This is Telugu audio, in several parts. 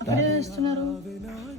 అక్కడ ఇస్తున్నారు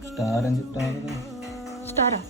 స్టార్ అని చెప్తాను కదా. స్టారా?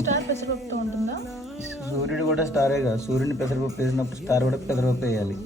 స్టార్ పెసరపప్పుతో ఉంటుందా? సూర్యుడు కూడా స్టారే కదా. సూర్యుని పెసరపప్పు వేసినప్పుడు స్టార్ కూడా పెసరపప్పు వేయాలి.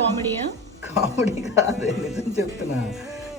కామెడీయా? కామెడీ కాదు, నిజం చెప్తున్నా.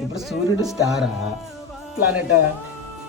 ఇప్పుడు సూర్యుడు స్టారా ప్లానెటా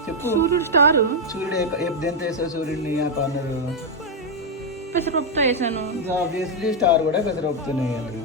చెప్పు. సూర్యుడు స్టారు. సూర్యుడు దేంతో వేసావు సూర్యుడిని? ఆ కార్నర్ పెసరపప్పుతో వేసాను. ఆబ్వియస్లీ స్టార్ కూడా పెసరపప్పుతోనే వేయాలి.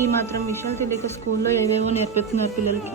ఈ మాత్రం విషయాలు తెలియక స్కూల్లో ఏవేవో నేర్పిస్తున్నారు పిల్లలకి.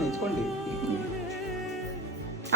నేర్చుకోండి.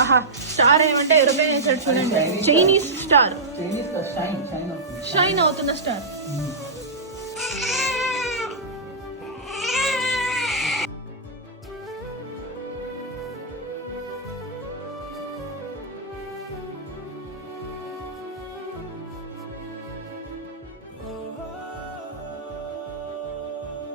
ఆహా, స్టార్ ఏమంటే ఏరోప్లేన్ వేసాడు చూడండి. Chinese star. షైన్ షైన్ అవుతున్న స్టార్.